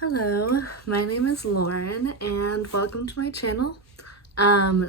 Hello, my name is Lauren and welcome to my channel.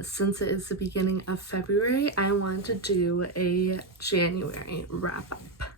Since it is the beginning of February, I want to do a January wrap up.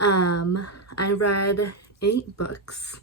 I read 8 books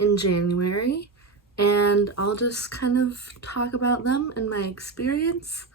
in January and I'll just kind of talk about them and my experience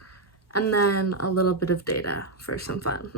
and then a little bit of data for some fun.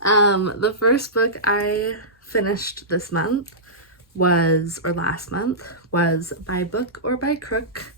The first book I finished this month last month was By Book or by Crook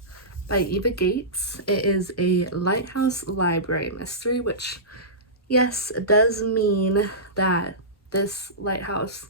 by Eva Gates. It is a lighthouse library mystery, which, yes, does mean that this lighthouse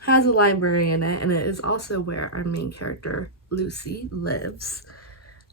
has a library in it, and it is also where our main character, Lucy, lives.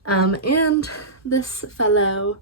And this fellow,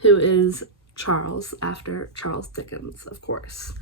who is Charles, after Charles Dickens, of course.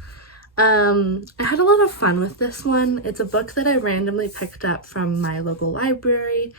I had a lot of fun with this one. It's a book that I randomly picked up from my local library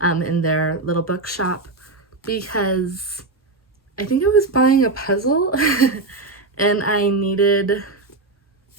in their little bookshop because I think I was buying a puzzle and I needed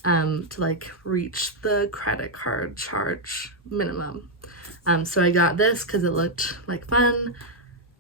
to like reach the credit card charge minimum. So I got this because it looked like fun.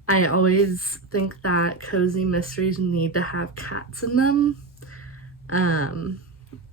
I always think that cozy mysteries need to have cats in them.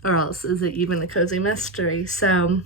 Or else is it even a cozy mystery? So,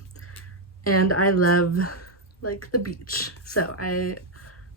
and I love like the beach, so I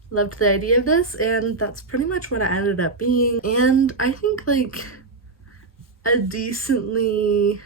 loved the idea of this, and that's pretty much what it ended up being. And I think like a decently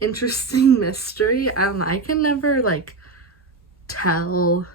interesting mystery. I can never like tell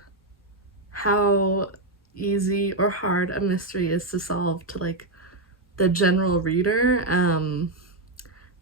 how easy or hard a mystery is to solve to like the general reader.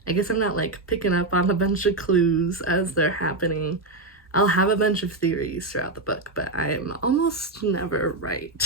I guess I'm not like picking up on a bunch of clues as they're happening. I'll have a bunch of theories throughout the book, but I'm almost never right.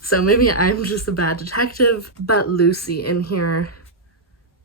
So maybe I'm just a bad detective, but Lucy in here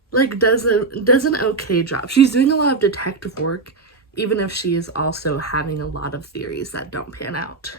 like does an okay job. She's doing a lot of detective work, even if she is also having a lot of theories that don't pan out.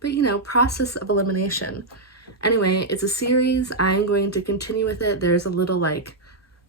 But you know, process of elimination. Anyway, it's a series. I'm going to continue with it. There's a little like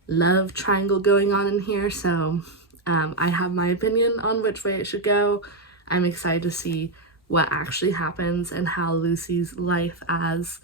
love triangle going on in here, so I have my opinion on which way it should go. I'm excited to see what actually happens and how Lucy's life as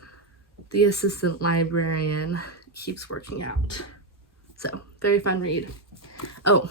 the assistant librarian keeps working out. So, very fun read. Oh,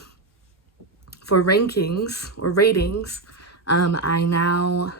for rankings or ratings, I now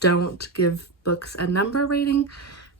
don't give books a number rating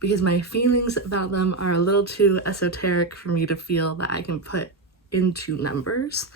because my feelings about them are a little too esoteric for me to feel that I can put into numbers.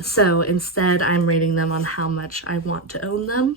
So instead I'm rating them on how much I want to own them.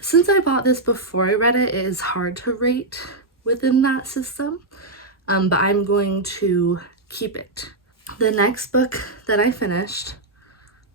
Since I bought this before I read it, it is hard to rate within that system, but I'm going to keep it. The next book that I finished,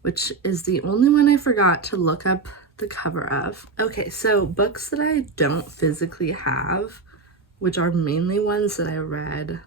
which is the only one I forgot to look up the cover of. Okay, so books that I don't physically have, which are mainly ones that I read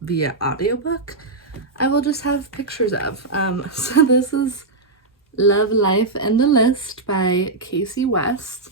via audiobook, I will just have pictures of. So this is Love, Life, and the List by Casey West.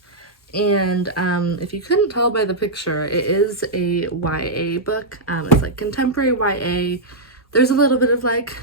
And if you couldn't tell by the picture, it is a YA book. It's like contemporary YA. There's a little bit of like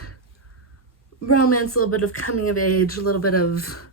romance, a little bit of coming of age, a little bit of,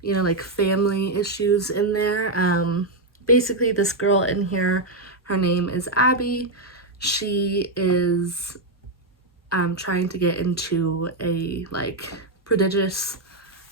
you know, like family issues in there. Basically this girl in here, her name is Abby. She is trying to get into a like prodigious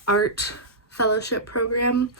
art fellowship program,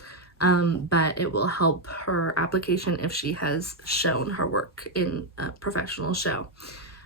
but it will help her application if she has shown her work in a professional show.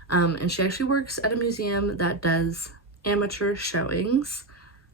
And she actually works at a museum that does amateur showings,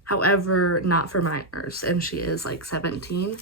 however, not for minors, and she is like 17.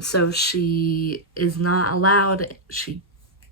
So she is not allowed. She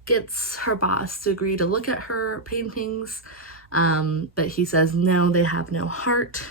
gets her boss to agree to look at her paintings, but he says no, they have no heart.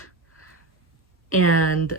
And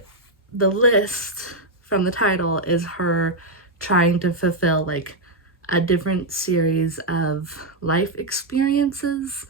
the list from the title is her trying to fulfill like a different series of life experiences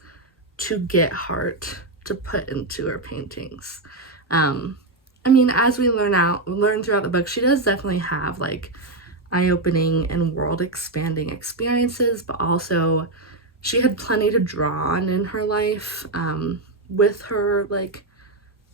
to get heart to put into her paintings. I mean, as we learn throughout the book, she does definitely have like eye-opening and world-expanding experiences, but also she had plenty to draw on in her life with her like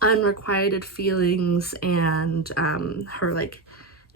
unrequited feelings and her like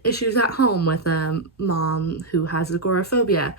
issues at home with a mom who has agoraphobia.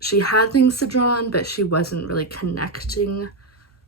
She had things to draw on, but she wasn't really connecting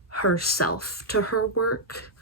herself to her work.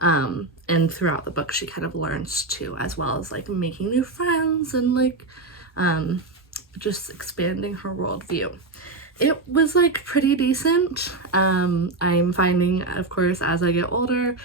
And throughout the book, she kind of learns to, as well as like making new friends and like just expanding her worldview. It was like pretty decent. I'm finding, of course, as I get older,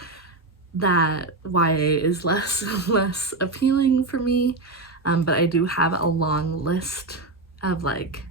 that YA is less and less appealing for me. But I do have a long list of like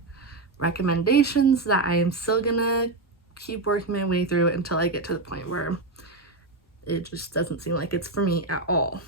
recommendations that I am still gonna keep working my way through until I get to the point where it just doesn't seem like it's for me at all.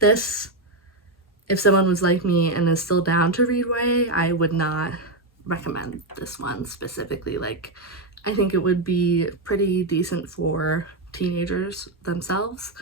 This, if someone was like me and is still down to read YA, I would not recommend this one specifically. Like, I think it would be pretty decent for teenagers themselves,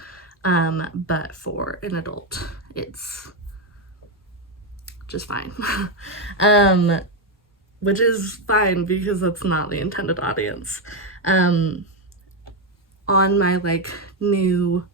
but for an adult, it's just fine. Which is fine because that's not the intended audience. On my like new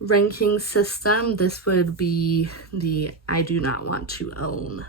ranking system, this would be the I do not want to own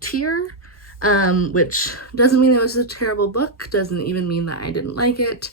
tier, which doesn't mean it was a terrible book, doesn't even mean that I didn't like it,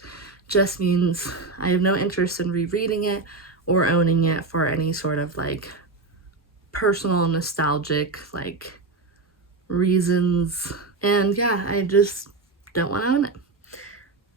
just means I have no interest in rereading it or owning it for any sort of like personal nostalgic like reasons. And yeah, I just don't want to own it.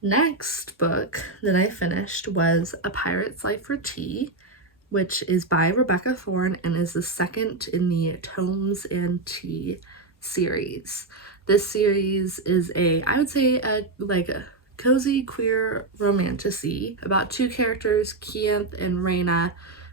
Next book that I finished was A Pirate's Life for Tea, which is by Rebecca Thorne and is the second in the Tomes and Tea series. This series is I would say a cozy queer romantasy about two characters, Keith and Raina,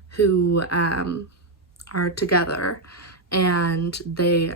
who are together, and they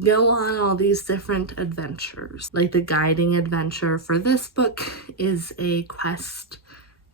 go on all these different adventures. Like, the guiding adventure for this book is a quest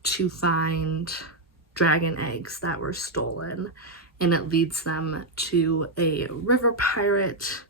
to find dragon eggs that were stolen, and it leads them to a river pirate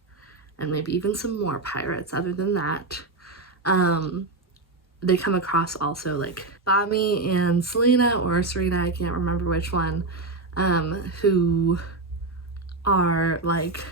and maybe even some more pirates other than that. They come across also like Bobby and Selena, or Serena, I can't remember which one, who are like,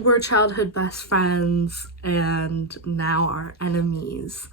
were childhood best friends and now are enemies.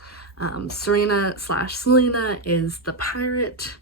Serena/Selena is the pirate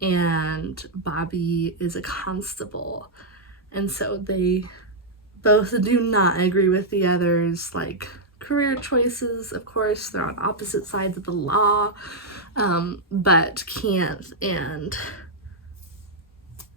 and Bobby is a constable, and so they both do not agree with the other's like career choices. Of course, they're on opposite sides of the law, but Keith and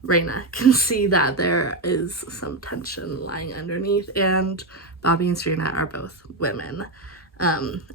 Raina can see that there is some tension lying underneath, and Bobby and Serena are both women,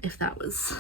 if that was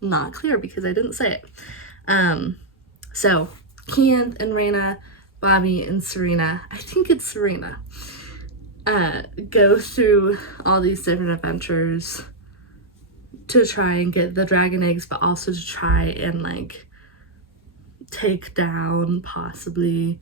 not clear because I didn't say it. So Keith and Raina, Bobby and Serena, I think it's Serena, go through all these different adventures to try and get the dragon eggs, but also to try and like take down possibly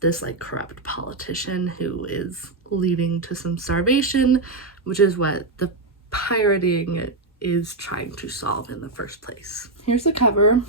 this like corrupt politician who is leading to some starvation, which is what the pirating is trying to solve in the first place. Here's the cover.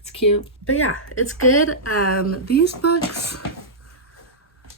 It's cute, but yeah, it's good. These books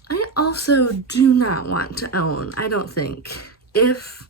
I also do not want to own, I don't think. If,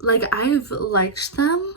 like, I've liked them,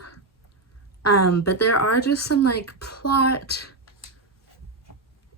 but there are just some, like, plot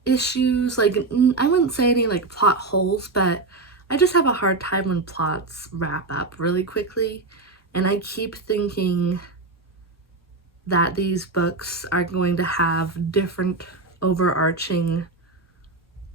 issues. Like, I wouldn't say any, like, plot holes, but I just have a hard time when plots wrap up really quickly. And I keep thinking that these books are going to have different overarching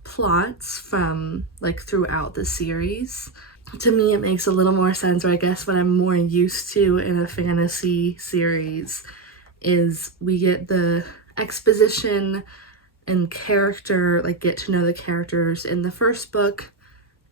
plots from like throughout the series. To me, it makes a little more sense, or I guess what I'm more used to in a fantasy series is we get the exposition and character, like get to know the characters in the first book,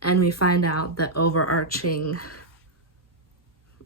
and we find out the overarching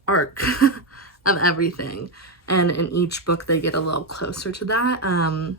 arc of everything, and in each book they get a little closer to that.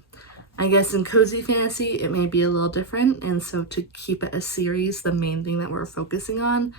I guess in cozy fantasy it may be a little different, and so to keep it a series, the main thing that we're focusing on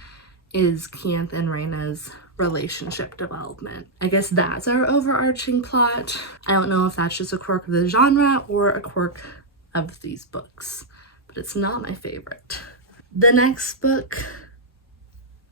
is Keith and Raina's relationship development. I guess that's our overarching plot. I don't know if that's just a quirk of the genre or a quirk of these books, but it's not my favorite. The next book,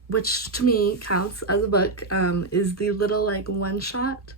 which to me counts as a book, is the little like one shot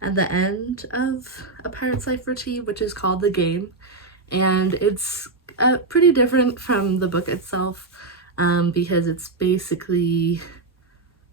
at the end of A Pirate's Life for Tea, which is called The Game, and it's pretty different from the book itself, because it's basically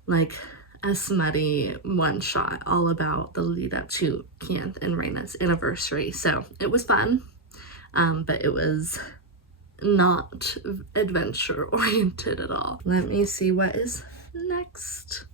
like a smutty one shot all about the lead up to Keith and Raina's anniversary. So it was fun, but it was not adventure oriented at all. Let me see what is next.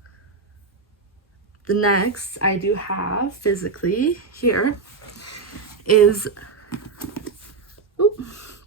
The next I do have physically here is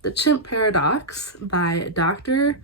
The Chimp Paradox by Dr.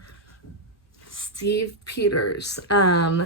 Steve Peters.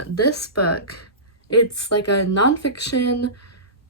This book, it's like a nonfiction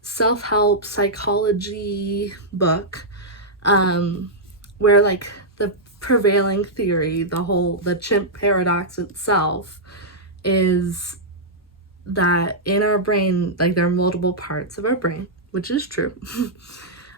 self-help psychology book, where like the prevailing theory, the chimp paradox itself, is that in our brain, like there are multiple parts of our brain, which is true.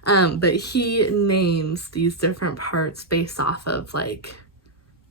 But he names these different parts based off of like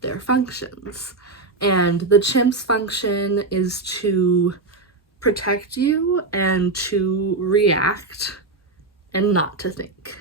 their functions. And the chimp's function is to protect you and to react and not to think.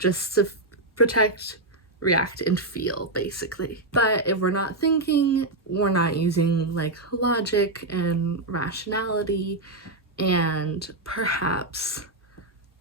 Just to protect, react, and feel, basically. But if we're not thinking, we're not using like logic and rationality, and perhaps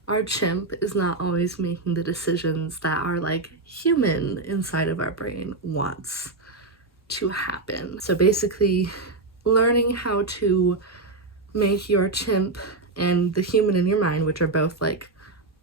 our chimp is not always making the decisions that our like human inside of our brain wants to happen. So basically, learning how to make your chimp and the human in your mind, which are both like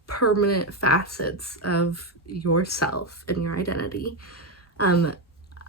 permanent facets of yourself and your identity,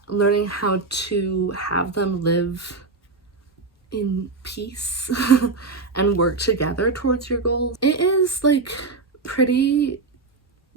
learning how to have them live in peace and work together towards your goals. It is like pretty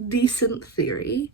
decent theory.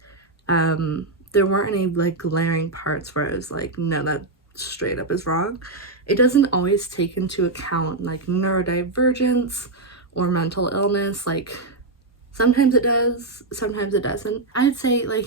There weren't any like glaring parts where I was like, no, that straight up is wrong. It doesn't always take into account like neurodivergence or mental illness. Like sometimes it does, sometimes it doesn't. I'd say like,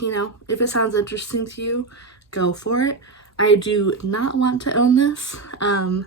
if it sounds interesting to you, go for it. I do not want to own this, and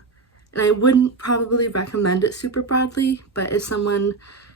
I wouldn't probably recommend it super broadly, but if someone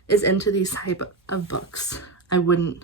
is into these type of books, I wouldn't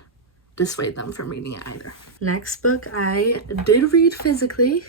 dissuade them from reading it either. Next book I did read physically,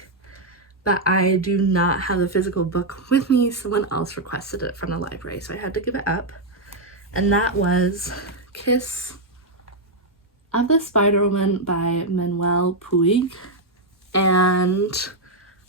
but I do not have the physical book with me. Someone else requested it from the library, so I had to give it up. And that was Kiss of the Spider-Woman by Manuel Puig. And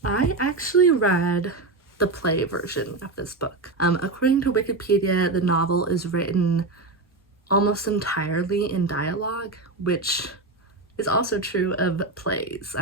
I actually read the play version of this book. According to Wikipedia, the novel is written almost entirely in dialogue, which is also true of plays.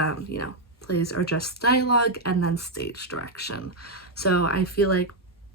Plays are just dialogue and then stage direction. So I feel like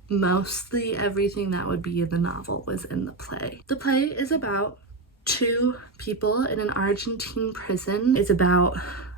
mostly everything that would be in the novel was in the play. The play is about two people in an Argentine prison. It's about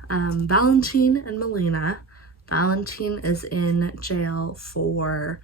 Valentin and Melina. Valentin is in jail for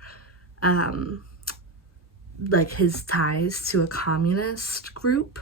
like his ties to a communist group,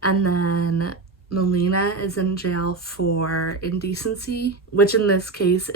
and then Melina is in jail for indecency, which in this case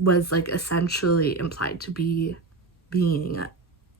was like essentially implied to be being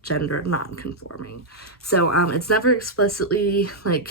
gender non-conforming. So it's never explicitly like,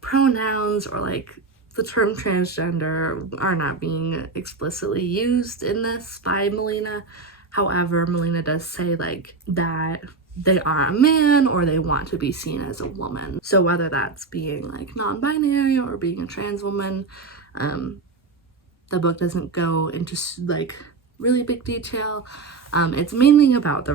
pronouns or like the term transgender are not being explicitly used in this by Melina. However, Melina does say like that they are a man or they want to be seen as a woman. So whether that's being like non-binary or being a trans woman, the book doesn't go into like really big detail. It's mainly about the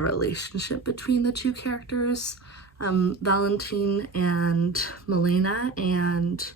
relationship between the two characters, Valentin and Melina, and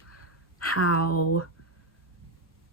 how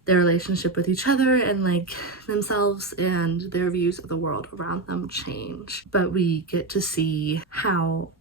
their relationship with each other and like themselves and their views of the world around them change. But we get to see how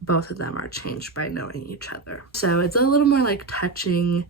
both of them are changed by knowing each other. So it's a little more like touching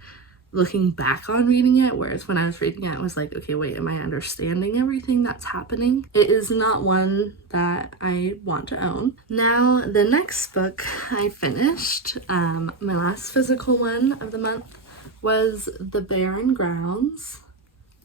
looking back on reading it, whereas when I was reading it, I was like, okay, wait, am I understanding everything that's happening? It is not one that I want to own. Now, the next book I finished, my last physical one of the month, was The Barren Grounds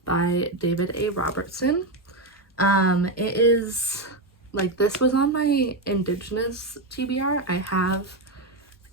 by David A. Robertson. It is, like, this was on my Indigenous TBR. I have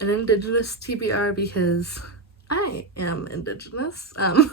an Indigenous TBR because I am Indigenous. I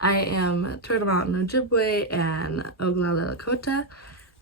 am Turtle Mountain Ojibwe and Oglala Lakota,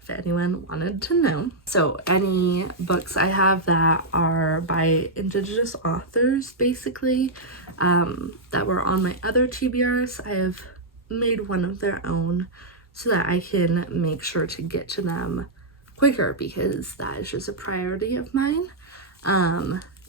if anyone wanted to know. So any books I have that are by Indigenous authors, basically, that were on my other TBRs, I have made one of their own so that I can make sure to get to them quicker, because that is just a priority of mine.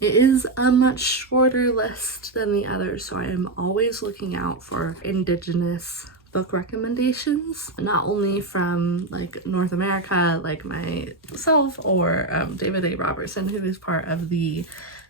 It is a much shorter list than the others, so I am always looking out for Indigenous book recommendations, not only from like North America, like myself, or David A. Robertson, who is part of the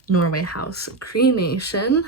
Norway House Cree Nation.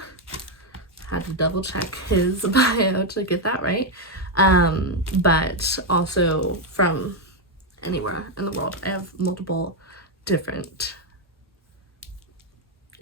Had to double check his bio to get that right. But also from anywhere in the world. I have multiple different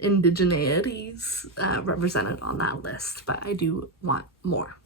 indigeneities represented on that list, but I do want more.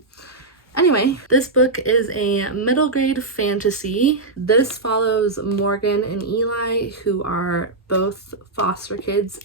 Anyway, this book is a middle grade fantasy. This follows Morgan and Eli, who are both foster kids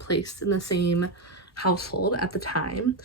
placed in the same household at the time.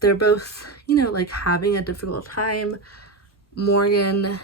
They're both, like having a difficult time. Morgan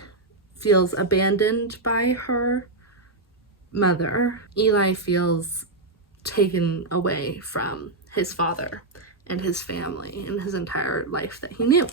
feels abandoned by her mother. Eli feels taken away from his father and his family and his entire life that he knew,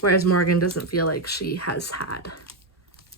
whereas Morgan doesn't feel like she has had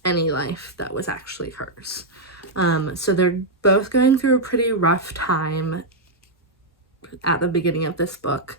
any life that was actually hers. So they're both going through a pretty rough time at the beginning of this book,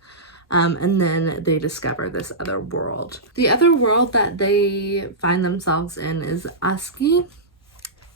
and then they discover this other world. The other world that they find themselves in is Uski.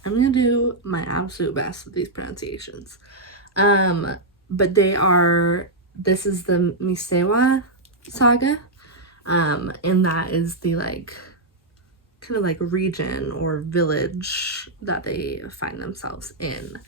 I'm gonna do my absolute best with these pronunciations. But this is the Misewa saga, and that is the kind of region or village that they find themselves in,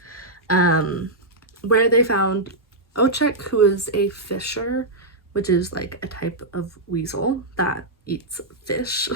where they found Ochek, who is a fisher, which is a type of weasel that eats fish,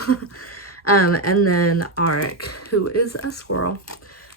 and then Arik, who is a squirrel.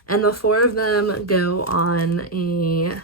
And the four of them go on a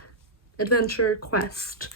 adventure quest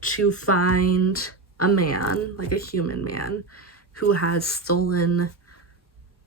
to find a man, a human man, who has stolen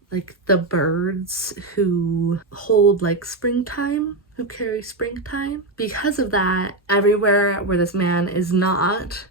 the birds who hold springtime, who carry springtime. Because of that, everywhere where this man is not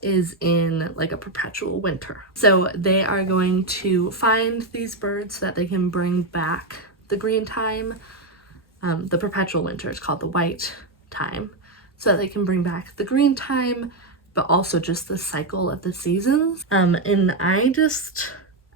is in a perpetual winter. So they are going to find these birds so that they can bring back the green time. The perpetual winter is called the white time, so that they can bring back the green time, but also just the cycle of the seasons. And I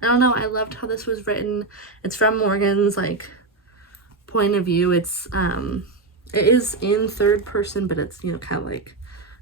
don't know, I loved how this was written. It's from Morgan's point of view. It is in third person, but it's kind of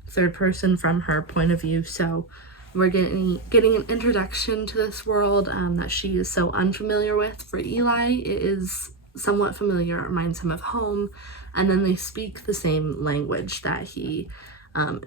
third person from her point of view. So we're getting an introduction to this world that she is so unfamiliar with. For Eli, it is somewhat familiar, it reminds him of home, and then they speak the same language that he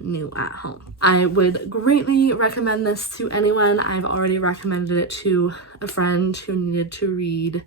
knew at home. I would greatly recommend this to anyone. I've already recommended it to a friend who needed to read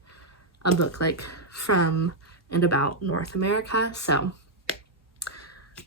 a book from and about North America, so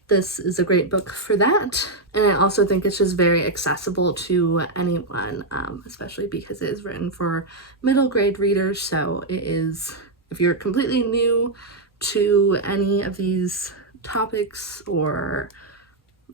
this is a great book for that. And I also think it's just very accessible to anyone, especially because it is written for middle grade readers. So it is, if you're completely new to any of these topics or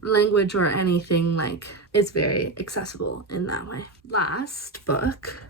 language or anything, it's very accessible in that way. Last book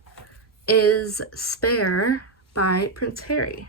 is SYrn by Prince Harry.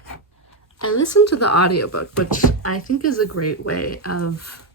I listened to the audiobook, which I think is a great way of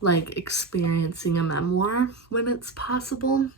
experiencing a memoir when it's possible.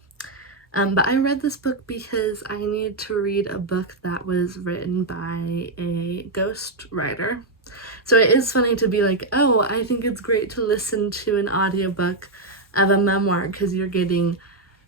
But I read this book because I needed to read a book that was written by a ghost writer. So it is funny to be oh, I think it's great to listen to an audiobook of a memoir because you're getting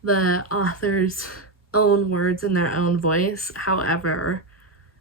the author's own words in their own voice. However,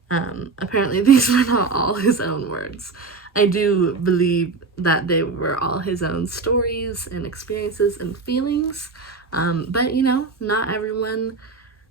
apparently these were not all his own words. I do believe that they were all his own stories and experiences and feelings. But you know, not everyone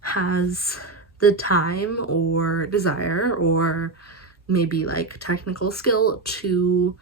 has the time or desire or maybe like technical skill to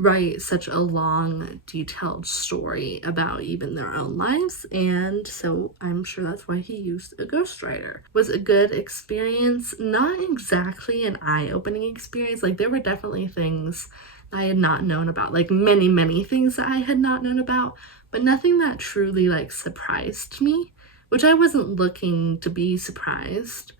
write such a long, detailed story about even their own lives, and so I'm sure that's why he used a ghostwriter. Was a good experience, not exactly an eye-opening experience. Like, there were definitely things I had not known about, like many things that I had not known about, but nothing that truly like surprised me, which I wasn't looking to be surprised.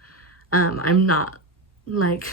I'm not like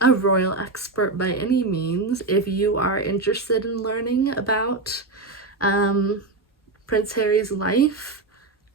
a royal expert by any means. If you are interested in learning about Prince Harry's life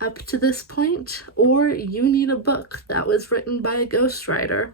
up to this point, or you need a book that was written by a ghostwriter,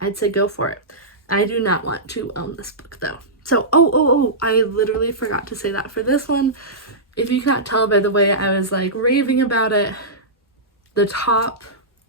I'd say go for it. I do not want to own this book though. So, I literally forgot to say that for this one. If you can't tell by the way I was like raving about it, the top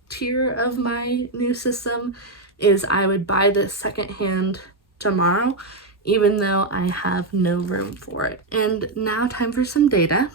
tier of my new system is I would buy this secondhand tomorrow, even though I have no room for it. And now time for some data.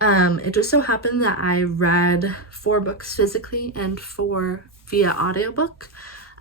It just so happened that I read 4 books physically and 4 via audiobook.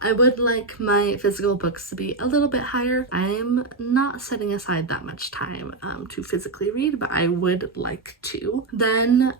I would like my physical books to be a little bit higher. I am not setting aside that much time to physically read, but I would like to. Then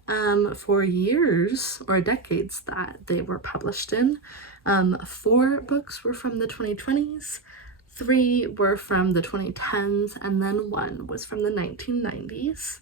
for years or decades that they were published in, 4 books were from the 2020s, 3 were from the 2010s, and then 1 was from the 1990s.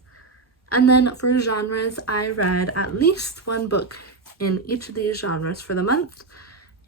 And then for genres, I read at least 1 book in each of these genres for the month.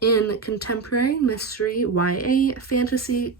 In contemporary, mystery, YA, fantasy,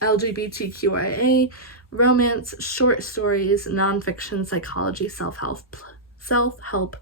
LGBTQIA, romance, short stories, nonfiction, psychology, self-help,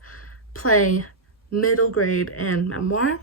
play, middle grade, and memoir.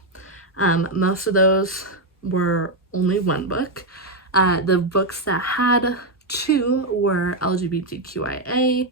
Most of those were only 1 book. The books that had 2 were LGBTQIA,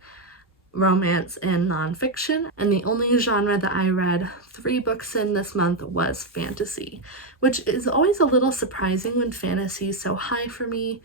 romance, and nonfiction, and the only genre that I read 3 books in this month was fantasy, which is always a little surprising when fantasy is so high for me,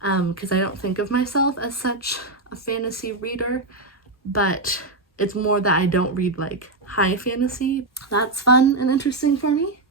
because I don't think of myself as such a fantasy reader, but it's more that I don't read like high fantasy. That's fun and interesting for me.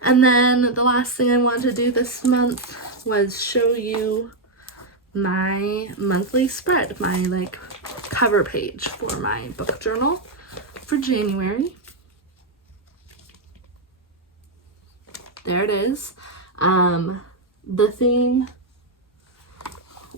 And then the last thing I wanted to do this month was show you my monthly spread, my like cover page for my book journal for January. There it is. The theme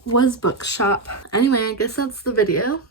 was bookshop. Anyway, I guess that's the video.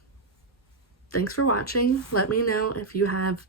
Thanks for watching. Let me know if you have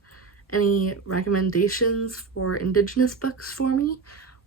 any recommendations for Indigenous books for me,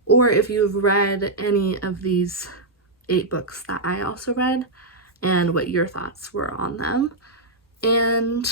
or if you've read any of these 8 books that I also read and what your thoughts were on them. And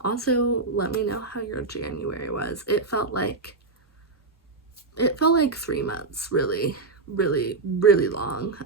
also let me know how your January was. It felt like 3 months, really long.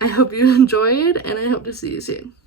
I hope you enjoyed, and I hope to see you soon.